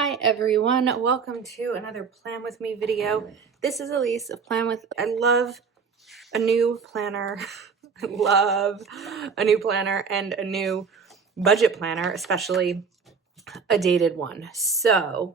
Hi everyone, welcome to another Plan With Me video. This is Elise of Plan With. I love a new planner. I love a new planner and a new budget planner, especially a dated one. So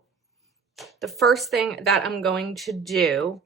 the first thing that I'm going to do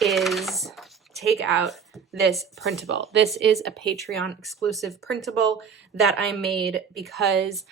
is take out this printable. This is a Patreon exclusive printable that I made because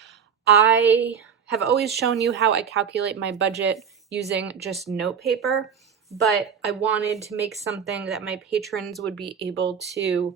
I have always shown you how I calculate my budget using just note paper, but I wanted to make something that my patrons would be able to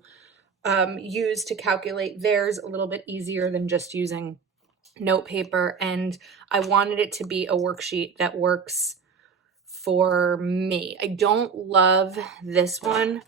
use to calculate theirs a little bit easier than just using note paper. And I wanted it to be a worksheet that works for me. I don't love this one.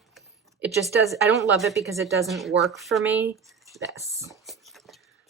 It just does. I don't love it because it doesn't work for me. This,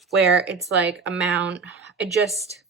where it's like amount, it's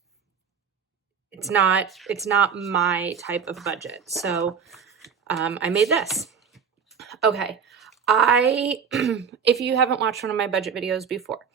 not my type of budget. So I made this. Okay. If you haven't watched one of my budget videos before,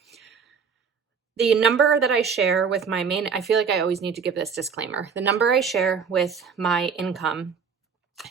the number that I share with my main, I feel like I always need to give this disclaimer. The number I share with my income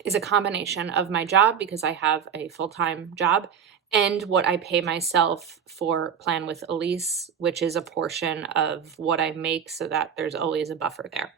is a combination of my job, because I have a full-time job, and what I pay myself for Plan with Elise, which is a portion of what I make, so that there's always a buffer there.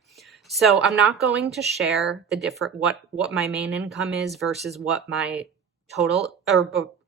So I'm not going to share the different what my main income is versus what my total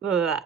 I'm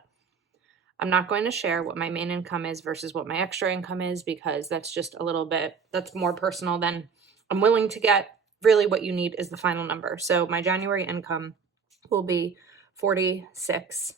not going to share what my main income is versus what my extra income is, because that's just a little bit, that's more personal than I'm willing to get. Really what you need is the final number. So my January income will be $46.15.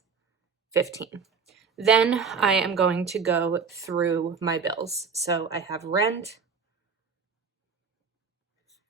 Then I am going to go through my bills. So I have rent,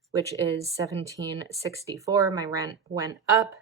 which is $17.64. My rent went up.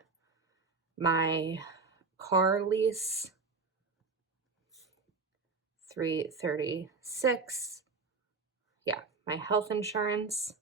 My car lease, $336. Yeah, my health insurance,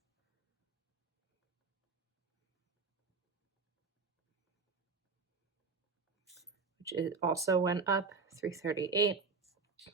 which also went up, $338.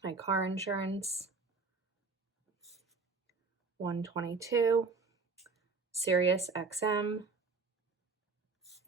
My car insurance, $122. Sirius XM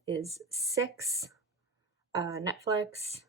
is $6. Netflix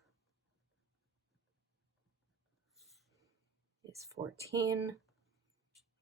is $14.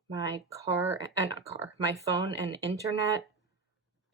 My my phone and internet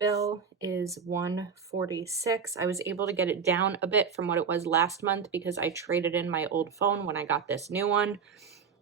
bill is $146. I was able to get it down a bit from what it was last month because I traded in my old phone when I got this new one.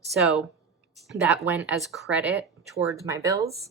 So that went as credit towards my bills.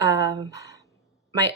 My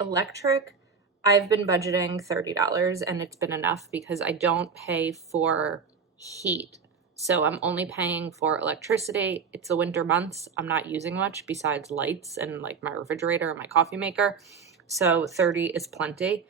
electric, I've been budgeting $30, and it's been enough because I don't pay for heat. So I'm only paying for electricity. It's the winter months. I'm not using much besides lights and like my refrigerator and my coffee maker. So 30 is plenty.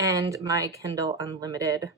And my Kindle Unlimited,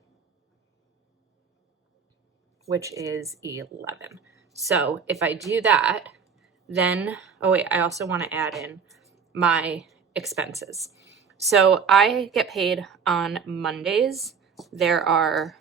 which is 11. So if I do that, then, oh wait, I also want to add in my expenses. So I get paid on Mondays. There are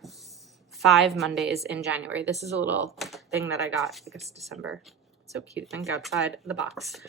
5 Mondays in January. This is a little thing that I got, I guess December. So cute, think outside the box.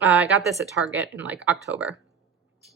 I got this at Target in like October.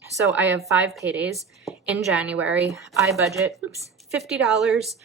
So I have 5 paydays in January. I budget $50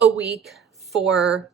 a week for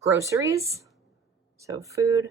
groceries. So food,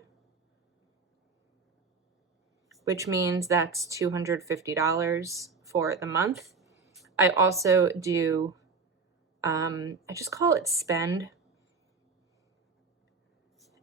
which means that's $250 for the month. I also do, I just call it spend,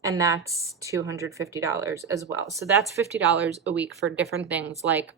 and that's $250 as well. So that's $50 a week for different things, like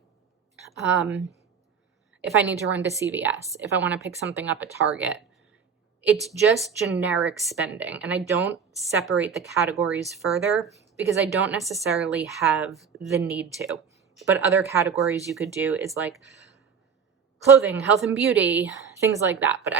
if I need to run to CVS, if I want to pick something up at Target. It's just generic spending, and I don't separate the categories further because I don't necessarily have the need to. But other categories you could do is like clothing, health and beauty, things like that. But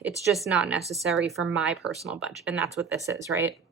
it's just not necessary for my personal budget, and that's what this is, right?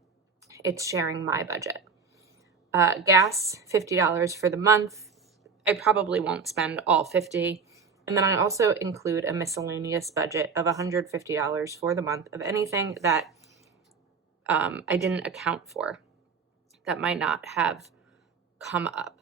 It's sharing my budget. Gas, $50 for the month. I probably won't spend all $50. And then I also include a miscellaneous budget of $150 for the month of anything that I didn't account for that might not have come up.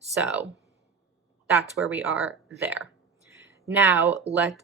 So that's where we are there. Now let's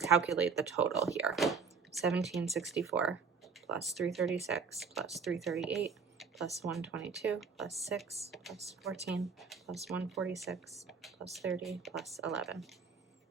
calculate the total here. 1764 plus 336 plus 338 plus 122 plus 6 plus 14 plus 146 plus 30 plus 11.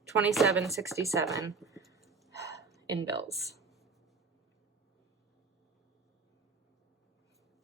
2767 in bills.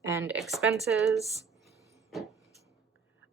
And expenses,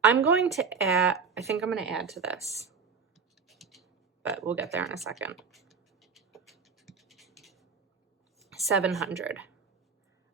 I'm going to add, I think I'm going to add to this, but we'll get there in a second. 700.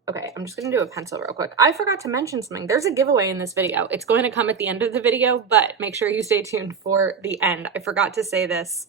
Okay, I'm just going to do a pencil real quick. I forgot to mention something. There's a giveaway in this video. It's going to come at the end of the video, but make sure you stay tuned for the end. I forgot to say this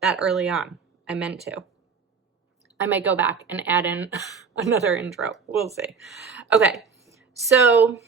that early on. I meant to. I might go back and add in another intro. We'll see. Okay, so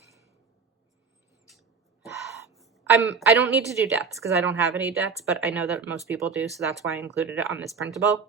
I don't need to do debts because I don't have any debts, but I know that most people do, so that's why I included it on this printable.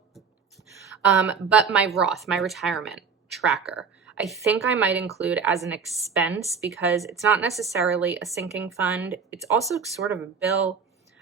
But my Roth, my retirement tracker, I think I might include as an expense because it's not necessarily a sinking fund. It's also sort of a bill.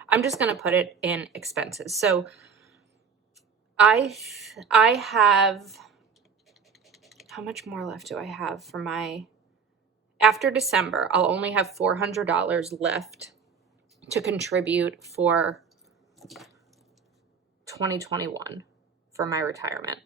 I'm just going to put it in expenses. So I have, how much more left do I have for my, after December, I'll only have $400 left to contribute for 2021 for my retirement.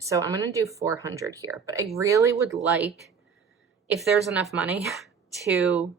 So I'm going to do 400 here, but I really would like, if there's enough money, to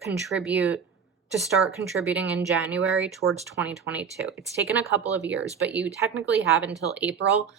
contribute, to start contributing in January towards 2022. It's taken a couple of years, but you technically have until April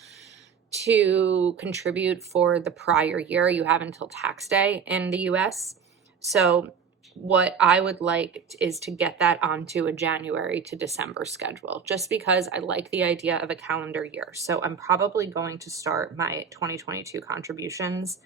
to contribute for the prior year. You have until tax day in the US. So what I would like is to get that onto a January to December schedule, just because I like the idea of a calendar year. So I'm probably going to start my 2022 contributions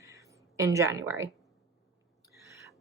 in January.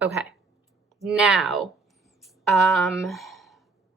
Okay, now,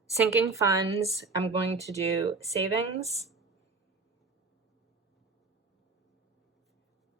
sinking funds, I'm going to do savings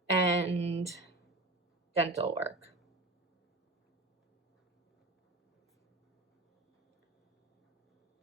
and dental work.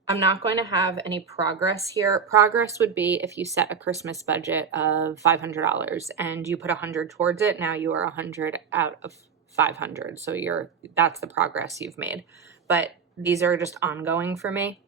I'm not going to have any progress here. Progress would be if you set a Christmas budget of $500 and you put 100 towards it. Now you are 100 out of 500. So that's the progress you've made. But these are just ongoing for me.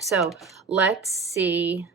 So let's see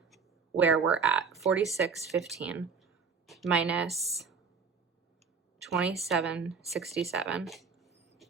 where we're at. 4615 minus 2767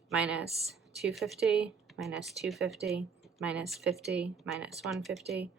minus 250 minus 250 minus 50 minus 150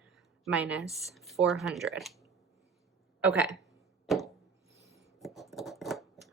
minus 400. Okay.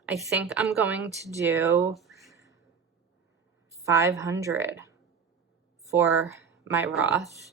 I think I'm going to do 500 for my Roth.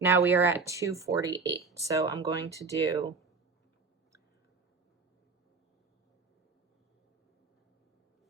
Now we are at 248. So I'm going to do,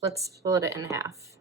let's split it in half.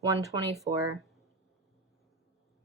124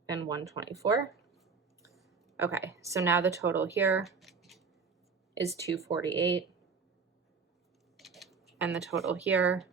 and 124. Okay, so now the total here is 248, and the total here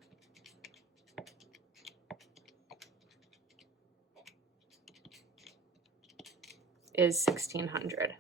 is 1600.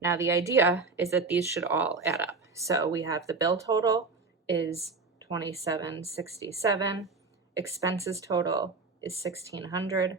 Now the idea is that these should all add up. So we have the bill total is 2767, expenses total is 1600,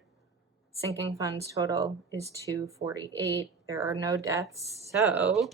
sinking funds total is 248. There are no deaths, so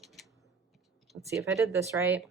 let's see if I did this right.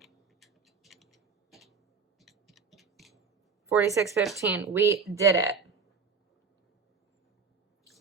4615, we did it.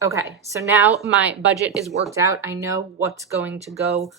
Okay, so now my budget is worked out. I know what's going to go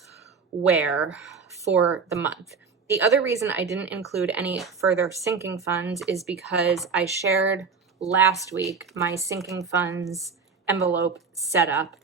where for the month. The other reason I didn't include any further sinking funds is because I shared last week my sinking funds envelope setup.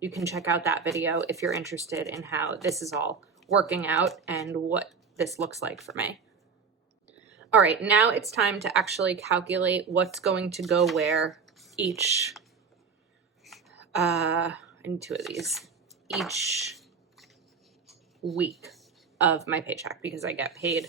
You can check out that video if you're interested in how this is all working out and what this looks like for me. All right, now it's time to actually calculate what's going to go where each, I need two of these, each week of my paycheck because I get paid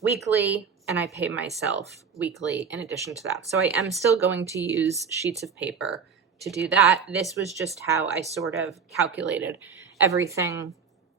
weekly, and I pay myself weekly in addition to that. So I am still going to use sheets of paper to do that. This was just how I sort of calculated everything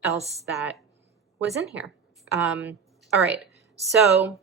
else that was in here. All right, so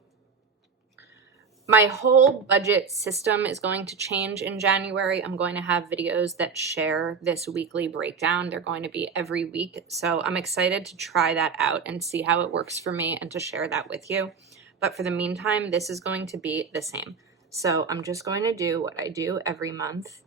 my whole budget system is going to change in January. I'm going to have videos that share this weekly breakdown. They're going to be every week. So I'm excited to try that out and see how it works for me and to share that with you. But for the meantime, this is going to be the same. So I'm just going to do what I do every month,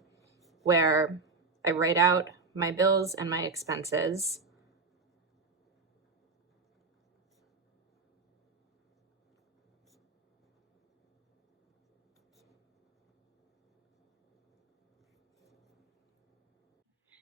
where I write out my bills and my expenses.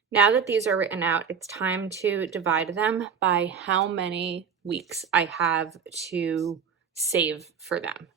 Now that these are written out, it's time to divide them by how many weeks I have to save for them.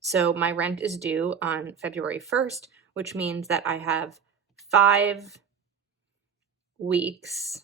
So my rent is due on February 1st, which means that I have 5 weeks,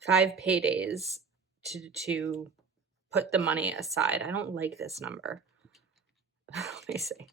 5 paydays to put the money aside. I don't like this number. Let me see.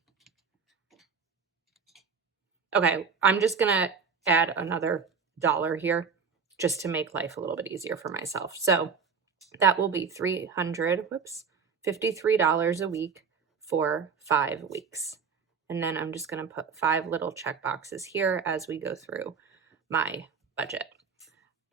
Okay, I'm just gonna add another dollar here just to make life a little bit easier for myself. So that will be $53 a week for 5 weeks. And then I'm just gonna put 5 little check boxes here as we go through my budget.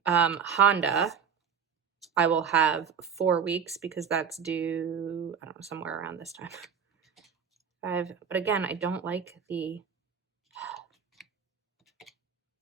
Honda, I will have 4 weeks because that's due, I don't know, somewhere around this time. 5, but again, I don't like the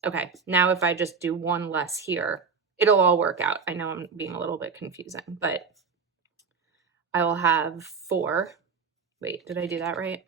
Okay, now if I just do one less here, it'll all work out. I know I'm being a little bit confusing, but I will have 4. Wait, did I do that right?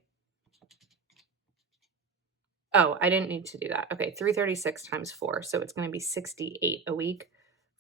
Oh, I didn't need to do that. Okay, 336 times 4. So it's going to be 68 a week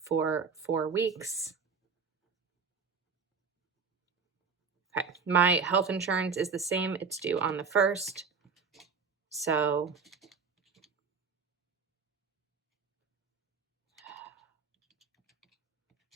for 4 weeks. Okay, my health insurance is the same. It's due on the 1st. So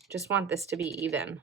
just want this to be even.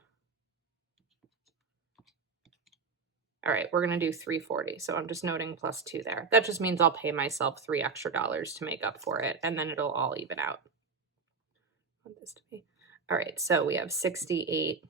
All right, we're gonna do 340. So I'm just noting plus 2 there. That just means I'll pay myself $3 extra to make up for it, and then it'll all even out. I want this to be. All right, so we have 68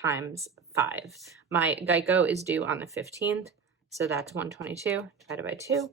times 5. My Geico is due on the 15th, so that's 122 divided by 2.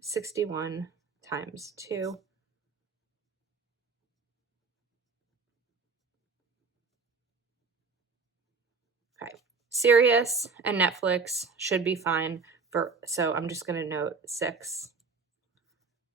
61 times 2. Okay, Sirius and Netflix should be fine for, so I'm just going to note 6,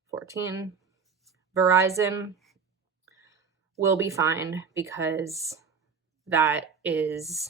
14. Verizon will be fine because that is,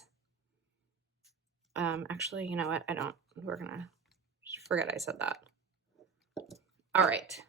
actually, you know what? We're going to forget I said that. All right,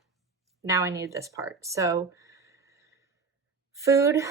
now I need this part. So food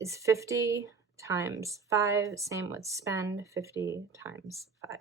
is 50 times 5, same with spend, 50 times 5.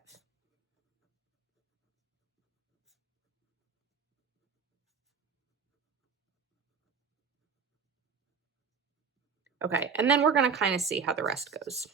Okay, and then we're going to kind of see how the rest goes.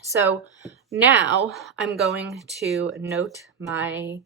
So now I'm going to note my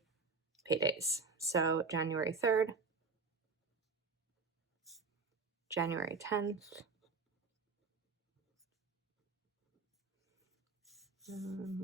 paydays. So January 3rd, January 10th,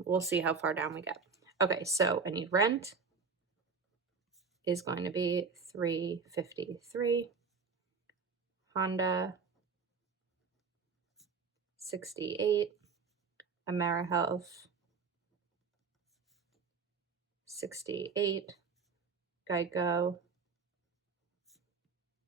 we'll see how far down we get. Okay, so I need rent is going to be $353. Honda, 68. AmeriHealth, 68. Geico,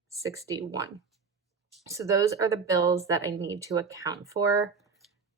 61. So those are the bills that I need to account for.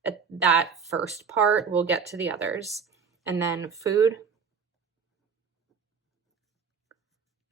At that first part, we'll get to the others. And then food,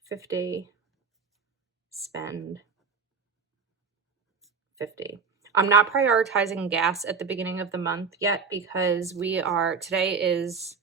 50, spend 50. I'm not prioritizing gas at the beginning of the month yet because today is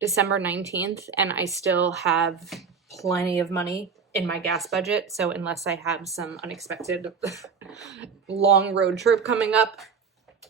December 19th and I still have plenty of money in my gas budget. So unless I have some unexpected long road trip coming up,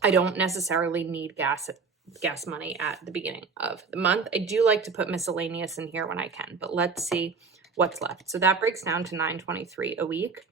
I don't necessarily need gas money at the beginning of the month. I do like to put miscellaneous in here when I can, but let's see what's left. So that breaks down to $9.23 a week.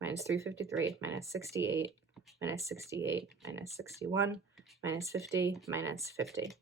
Minus 353, minus 68, minus 68, minus 61, minus 50, minus 50.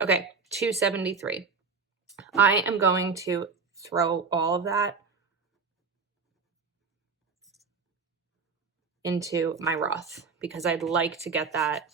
Okay, 273. I am going to throw all of that into my Roth because I'd like to get that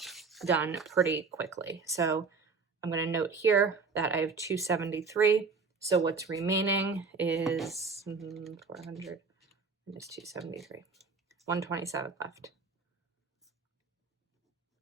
done pretty quickly. So I'm going to note here that I have 273. So what's remaining is 400 minus 273. 127 left,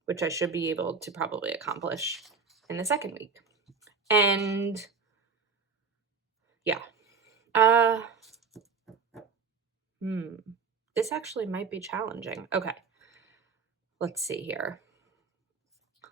which I should be able to probably accomplish in the second week. And yeah, this actually might be challenging. Okay, let's see here.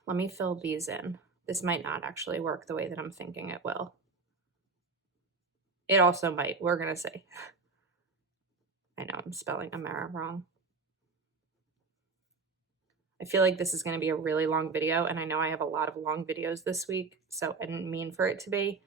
Let me fill these in. This might not actually work the way that I'm thinking it will. It also might. We're going to see. I know I'm spelling Amara wrong. I feel like this is going to be a really long video, and I know I have a lot of long videos this week, so I didn't mean for it to be,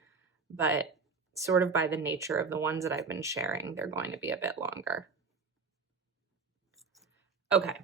but sort of by the nature of the ones that I've been sharing, they're going to be a bit longer. Okay.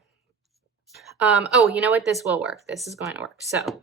Oh, you know what? This will work. This is going to work. So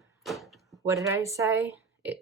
what did I say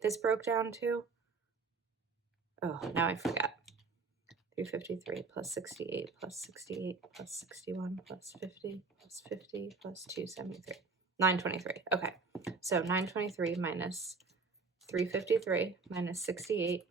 this broke down to? Oh, now I forgot. 353 plus 68 plus 68 plus 61 plus 50 plus 50 plus 273. 923. Okay. So 923 minus 353 minus 68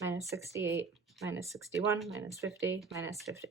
minus 68 minus 61 minus 50 minus 50.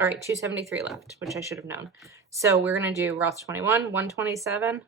All right, 273 left, which I should have known. So we're going to do Roth 21, 127.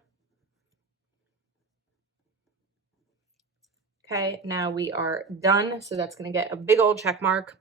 Okay, now we are done. So that's going to get a big old check mark.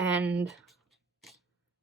And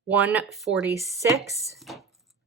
146.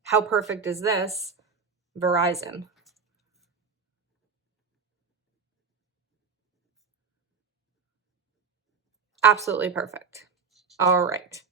How perfect is this? Verizon. Absolutely perfect. All right.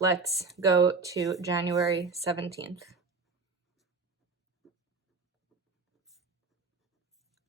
Let's go to January 17th.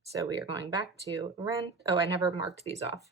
So we are going back to rent. Oh, I never marked these off.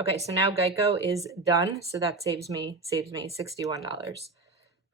Okay, so now Geico is done. So that saves me $61.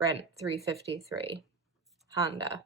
Rent $353. Honda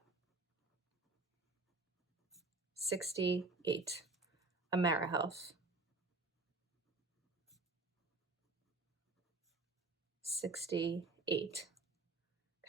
$68. AmeriHealth $68.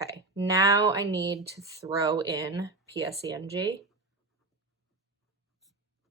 Okay, now I need to throw in PSENG.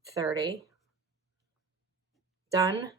30. Done.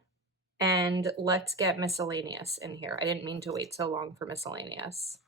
And let's get miscellaneous in here. I didn't mean to wait so long for miscellaneous,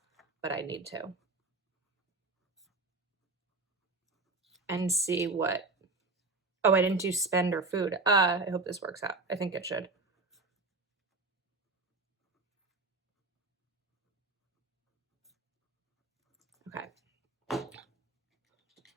but I need to. And see what, oh, I didn't do spend or food. I hope this works out. I think it should. Okay.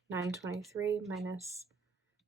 923 minus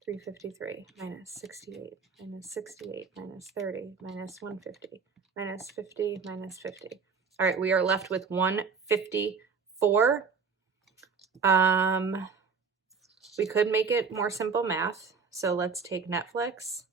353 minus 68 minus 68 minus 30 minus 150 minus 50 minus 50. All right, we are left with 154. We could make it more simple math. So let's take Netflix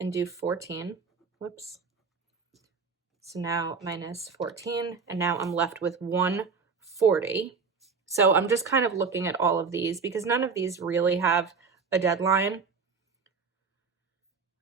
and do 14. Whoops. So now minus 14, and now I'm left with 140. So I'm just kind of looking at all of these because none of these really have a deadline.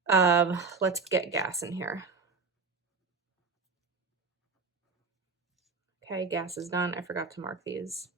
Let's get gas in here. Okay, gas is done. I forgot to mark these.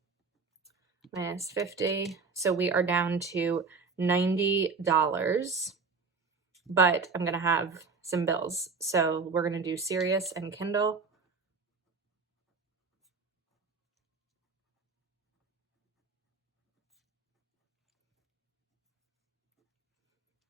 Minus 50. So we are down to $90, but I'm going to have some bills. So we're going to do Sirius and Kindle.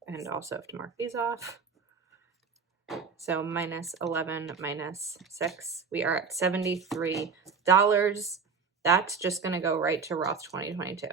And also have to mark these off. So minus 11 minus 6. We are at $73. That's just going to go right to Roth 2022.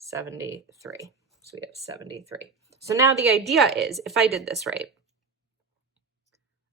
$73. So we have 73. So now the idea is, if I did this right,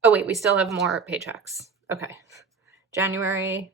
Oh wait, we still have more paychecks. Okay. January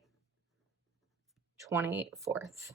24th.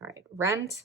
All right, rent.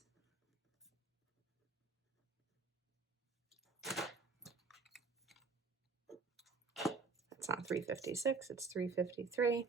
It's not 356, it's 353.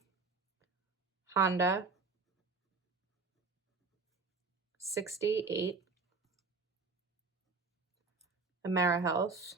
Honda 68. AmeriHealth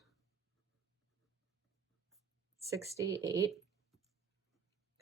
68.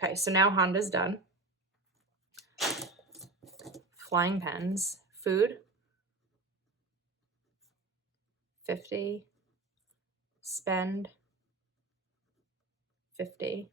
Okay, so now Honda's done. Flying Pens, food 50, spend 50.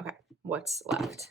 Okay, what's left?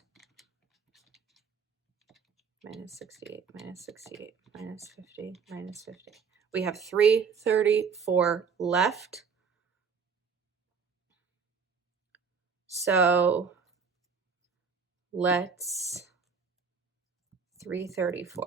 Minus 68, minus 68, minus 50, minus 50. We have 334 left. So let's 334.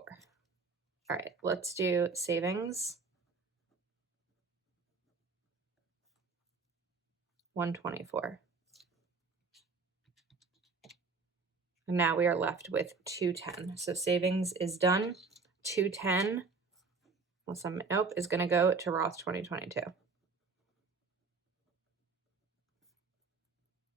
All right, let's do savings. 124. And now we are left with 210. So savings is done. 210, nope, is going to go to Roth 2022.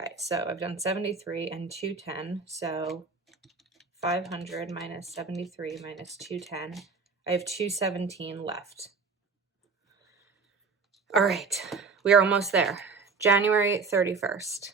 Okay, so I've done 73 and 210. So 500 minus 73 minus 210. I have 217 left. All right, we are almost there. January 31st.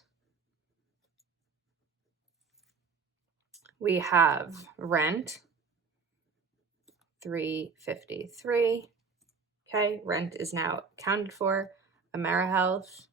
We have rent, 353. Okay, rent is now accounted for. AmeriHealth,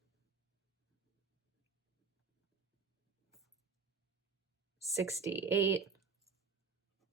68.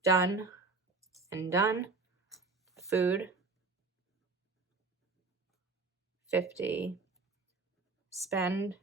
Done and done. Food, 50. Spend,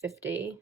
50.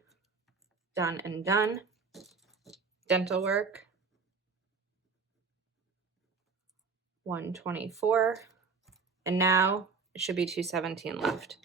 Done and done. Dental work, 124. And now it should be 217 left.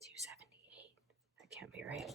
278. That can't be right.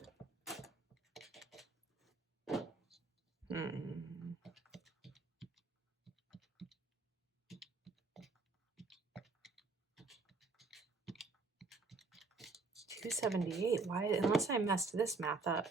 278. Why? Unless I messed this math up.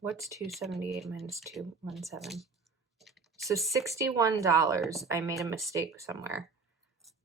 What's 278 minus 217? So $61. I made a mistake somewhere.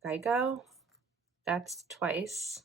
Geico, that's twice.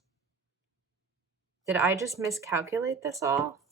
Did I just miscalculate this all?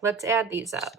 Let's add these up.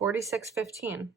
$46.15.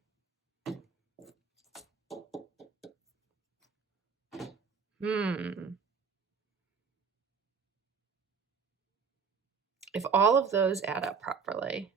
If all of those add up properly,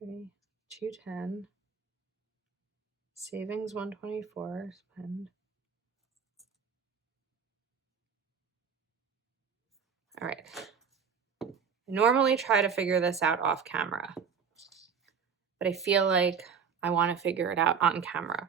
210, savings 124, spend. All right. I normally try to figure this out off camera, but I feel like I want to figure it out on camera.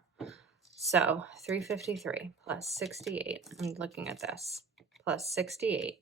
So 353 plus 68, I'm looking at this, plus 68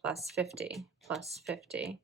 plus 50 plus 50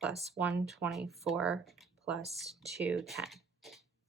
plus 124 plus 210,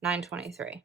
923.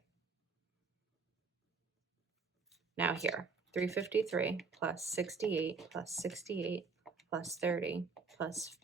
Now here, 353 plus 68 plus 68 plus 30 plus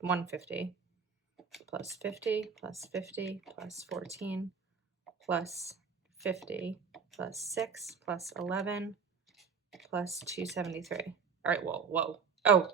150 plus 50 plus 50 plus 14 plus 50 plus 6 plus 11 plus 273. All right, whoa. Oh,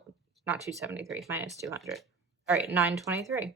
not 273, minus 200. All right, 923.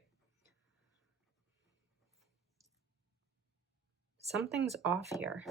Something's off here,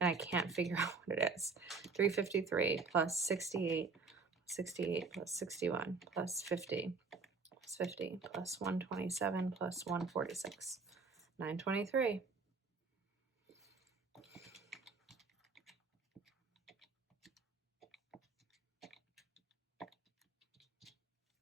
and I can't figure out what it is. 353 plus 68, 68 plus 61 plus 50 plus 50 plus 127 plus 146. 923.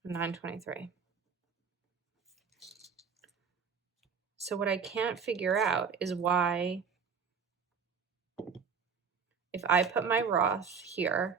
$923. So what I can't figure out is why, if I put my Roth here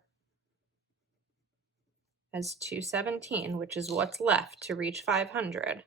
as 217, which is what's left to reach 500,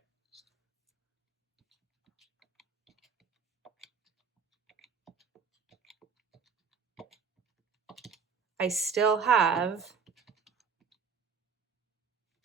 I still have,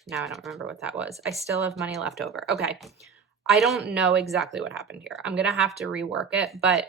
now I don't remember what that was. I still have money left over. Okay. I don't know exactly what happened here. I'm going to have to rework it, but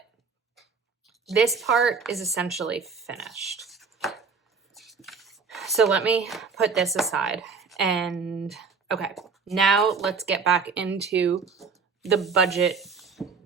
this part is essentially finished. So let me put this aside. And okay, now let's get back into the budget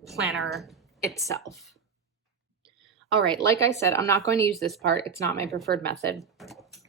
planner itself. All right, like I said, I'm not going to use this part. It's not my preferred method.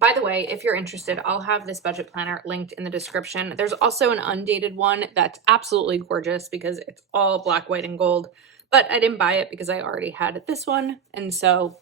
By the way, if you're interested, I'll have this budget planner linked in the description. There's also an undated one that's absolutely gorgeous because it's all black, white, and gold, but I didn't buy it because I already had this one. And so,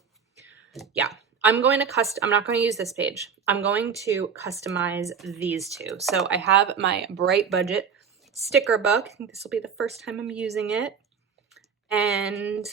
yeah, I'm not going to use this page. I'm going to customize these two. So I have my Bright Budget sticker book. I think this will be the first time I'm using it. And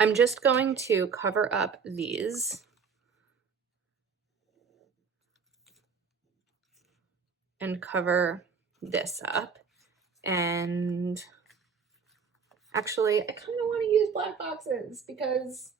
I'm just going to cover up these. And cover this up. And actually, I kind of want to use black boxes because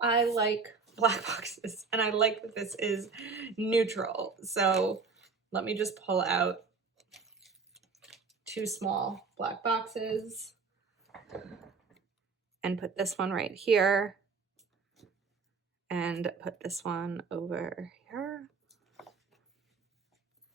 I like black boxes and I like that this is neutral. So let me just pull out 2 small black boxes and put this one right here and put this one over here.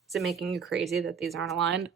Is it making you crazy that these aren't aligned?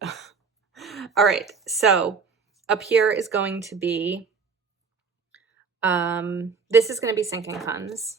All right, so up here is going to be, this is going to be sinking funds.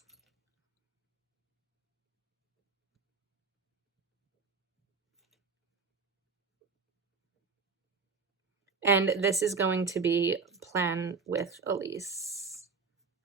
And this is going to be Plan with Elise.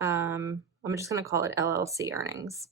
I'm just going to call it LLC earnings.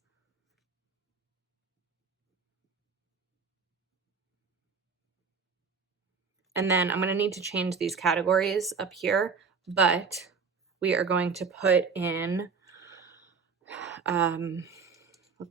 And then I'm going to need to change these categories up here, but we are going to put in, let's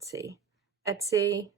see, Etsy,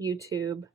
YouTube,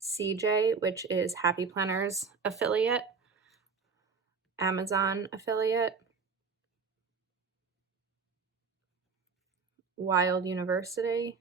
CJ, which is Happy Planners affiliate, Amazon affiliate, Wild University,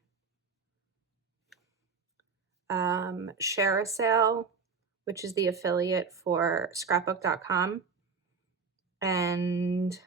Share a Sale, which is the affiliate for scrapbook.com, and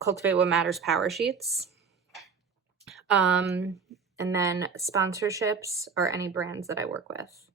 Cultivate What Matters Power Sheets. And then sponsorships or any brands that I work with.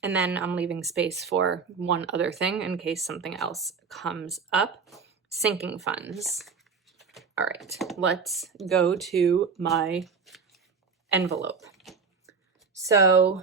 And then I'm leaving space for one other thing in case something else comes up. Sinking funds. All right, let's go to my envelope. So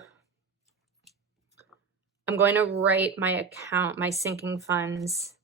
I'm going to write my account, my sinking funds.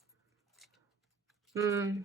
A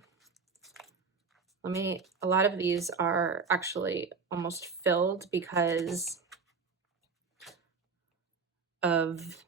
lot of these are actually almost filled because of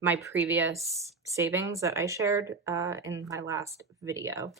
my previous savings that I shared in my last video.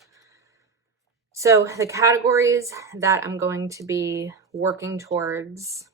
So the categories that I'm going to be working towards,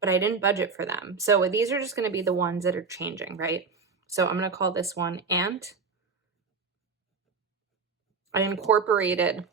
but I didn't budget for them. So these are just going to be the ones that are changing, right? So I'm going to call this one Ant. I incorporated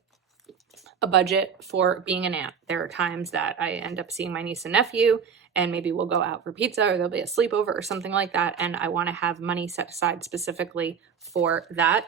a budget for being an aunt. There are times that I end up seeing my niece and nephew and maybe we'll go out for pizza or there'll be a sleepover or something like that. And I want to have money set aside specifically for that.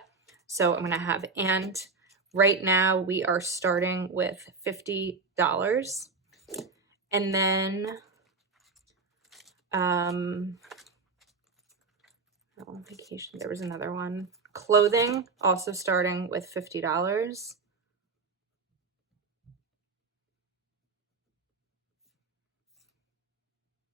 So I'm going to have, and right now we are starting with $50. And then, vacation, there was another one. Clothing, also starting with $50.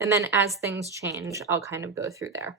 And then as things change, I'll kind of go through there.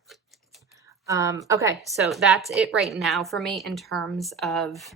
Okay, so that's it right now for me in terms of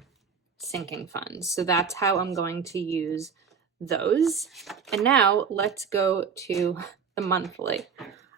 sinking funds. So that's how I'm going to use those. And now let's go to the monthly.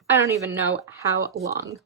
I don't even know how long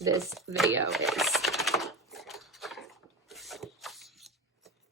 this video is.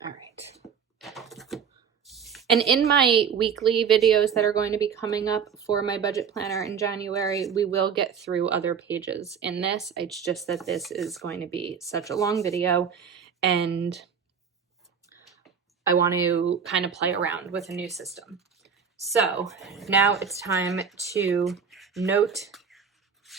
All right. And in my weekly videos that are going to be coming up for my budget planner in January, we will get through other pages in this. It's just that this is going to be such a long video, and I want to kind of play around with a new system. So now it's time to note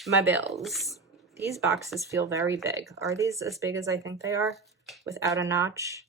my bills. These boxes feel very big. Are these as big as I think they are without a notch?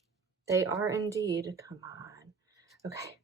They are indeed. Come on. Okay.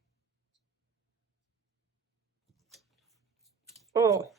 Oh,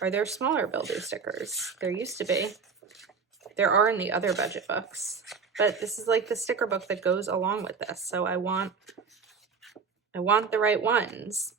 are there smaller builder stickers? There used to be. There are in the other budget books, but this is like the sticker book that goes along with this. So I want the right ones.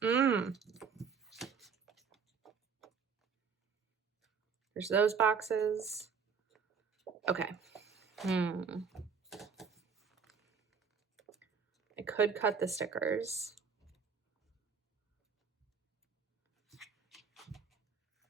There's those boxes. Okay. I could cut the stickers.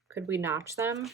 Could we notch them?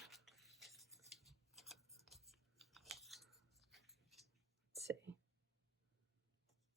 Let's see.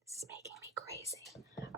This is making me crazy.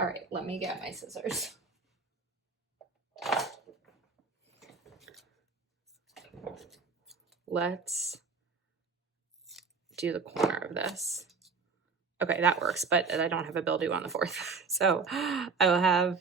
All right, let me get my scissors. Let's do the corner of this. Okay, that works, but I don't have a bill due on the 4th. So I will have,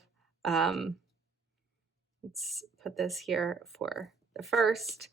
let's put this here for the 1st.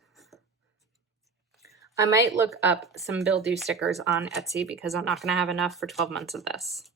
I might look up some bill due stickers on Etsy because I'm not going to have enough for 12 months of this.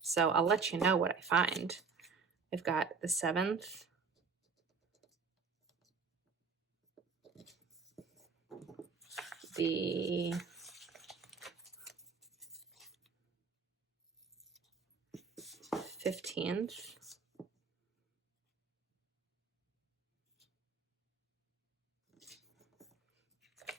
So I'll let you know what I find. I've got the 7th. The 15th.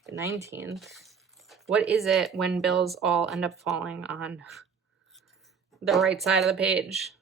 The 19th. What is it when bills all end up falling on the right side of the page?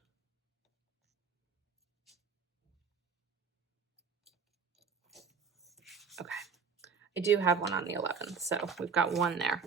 Okay. I do have one on the 11th, so we've got one there.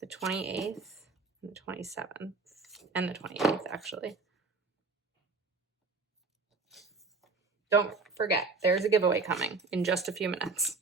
The 28th and the 27th and the 28th, actually. Don't forget, there's a giveaway coming in just a few minutes.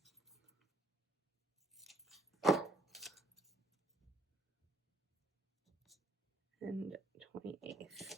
And 28th.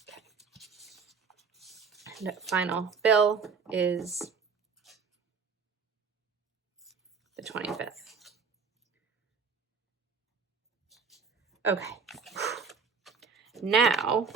Okay. And the final bill is the 25th. Okay. Now,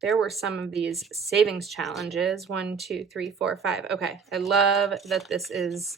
there were some of these savings challenges. 1, 2, 3, 4, 5. Okay. I love that this is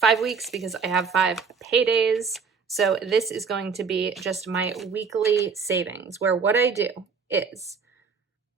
5 weeks because I have 5 paydays. So this is going to be just my weekly savings, where what I do is,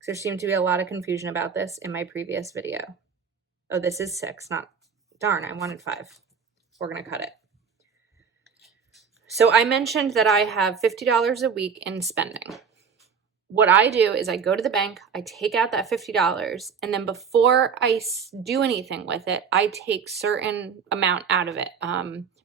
there seemed to be a lot of confusion about this in my previous video. Oh, this is 6, not, darn, I wanted 5. We're going to cut it. So I mentioned that I have $50 a week in spending. What I do is I go to the bank, I take out that $50, and then before I do anything with it, I take certain amount out of it,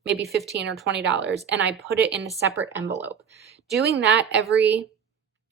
maybe $15 or $20, and I put it in a separate envelope. Doing that every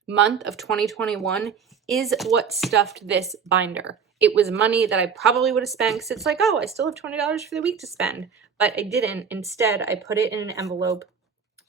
month of 2021 is what stuffed this binder. It was money that I probably would have spent because it's like, oh, I still have $20 for the week to spend, but I didn't. Instead, I put it in an envelope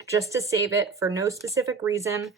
just to save it for no specific reason.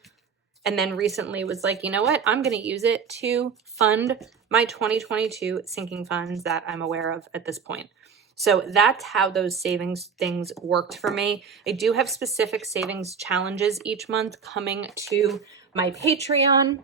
And then recently was like, you know what? I'm going to use it to fund my 2022 sinking funds that I'm aware of at this point. So that's how those savings things worked for me. I do have specific savings challenges each month coming to my Patreon.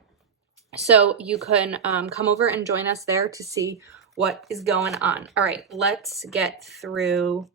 So you can come over and join us there to see what is going on. All right, let's get through.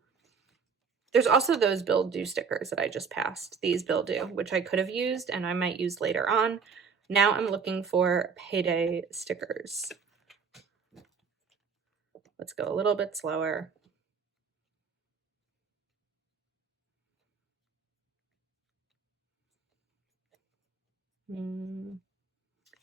There's also those Bill Do stickers that I just passed. These Bill Do, which I could have used and I might use later on. Now I'm looking for payday stickers. Let's go a little bit slower.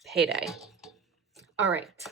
Payday. All right.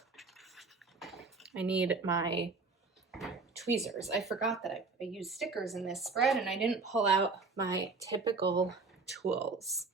I need my tweezers. I forgot that I used stickers in this spread and I didn't pull out my typical tools.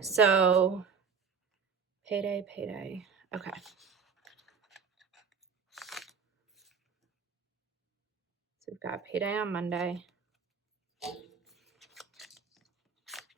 So payday. Okay. So we've got payday on Monday.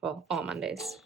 Well, all Mondays.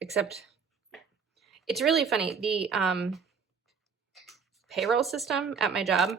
Except it's really funny. The payroll system at my job,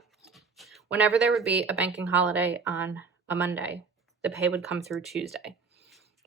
whenever there would be a banking holiday on a Monday, the pay would come through Tuesday.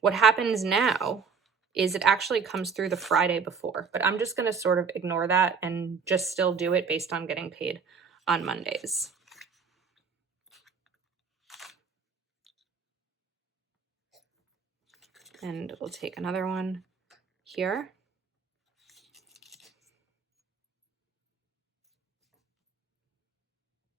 What happens now is it actually comes through the Friday before, but I'm just going to sort of ignore that and just still do it based on getting paid on Mondays. And we'll take another one here.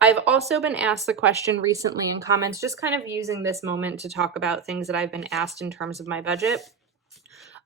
I've also been asked the question recently in comments, just kind of using this moment to talk about things that I've been asked in terms of my budget.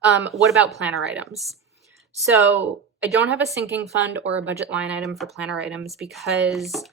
What about planner items? So I don't have a sinking fund or a budget line item for planner items because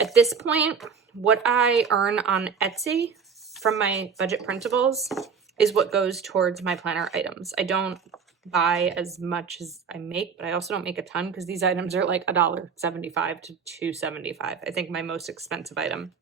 at this point, what I earn on Etsy from my budget printables is what goes towards my planner items. I don't buy as much as I make, but I also don't make a ton because these items are like $1.75 to $2.75. I think my most expensive item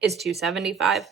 is $2.75.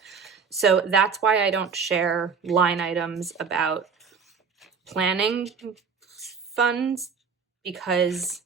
So that's why I don't share line items about planning funds, because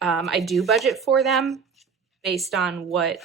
I do budget for them based on what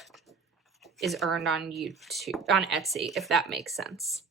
is earned on YouTube, on Etsy, if that makes sense.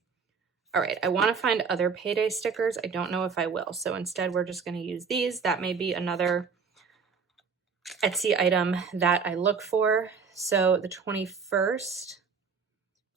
All right, I want to find other payday stickers. I don't know if I will. So instead, we're just going to use these. That may be another Etsy item that I look for. So the 21st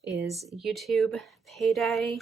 is YouTube payday.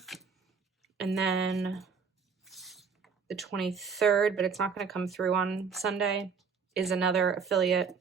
And then the 23rd, but it's not going to come through on Sunday, is another affiliate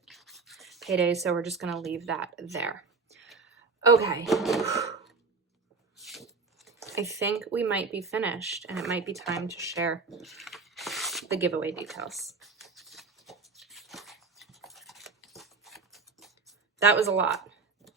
payday. So we're just going to leave that there. Okay. I think we might be finished and it might be time to share the giveaway details. That was a lot.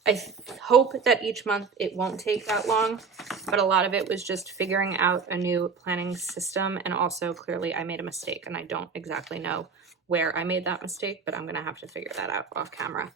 I hope that each month it won't take that long, but a lot of it was just figuring out a new planning system, and also clearly I made a mistake and I don't exactly know where I made that mistake, but I'm gonna have to figure that out off camera.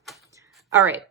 All right,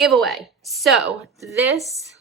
giveaway. So this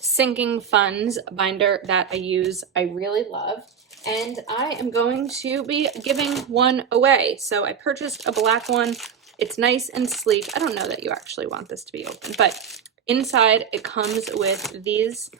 sinking funds binder that I use, I really love, and I am going to be giving one away. So I purchased a black one. It's nice and sleek. I don't know that you actually want this to be open, but inside it comes with these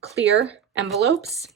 clear envelopes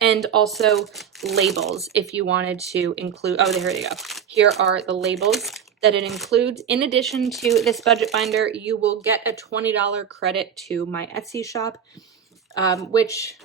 and also labels if you wanted to include, oh, there you go. Here are the labels that it includes. In addition to this budget binder, you will get a $20 credit to my Etsy shop, which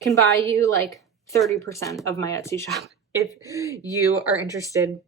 can buy you like 30% of my Etsy shop if you are interested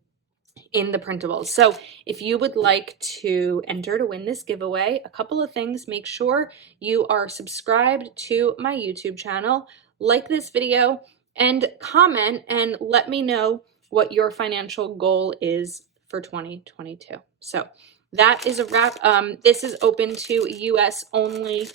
in the printables. So if you would like to enter to win this giveaway, a couple of things: make sure you are subscribed to my YouTube channel, like this video, and comment and let me know what your financial goal is for 2022. So that is a wrap. This is open to US only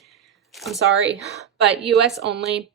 I'm sorry, but US only,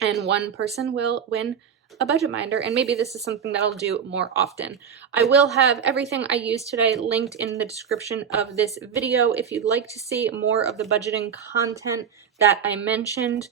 and one person will win a budget binder, and maybe this is something that I'll do more often. I will have everything I used today linked in the description of this video if you'd like to see more of the budgeting content that I mentioned.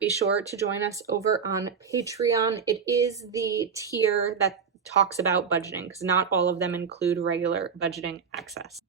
Be sure to join us over on Patreon. It is the tier that talks about budgeting because not all of them include regular budgeting access.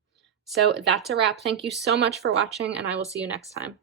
So that's a wrap. Thank you so much for watching, and I will see you next time.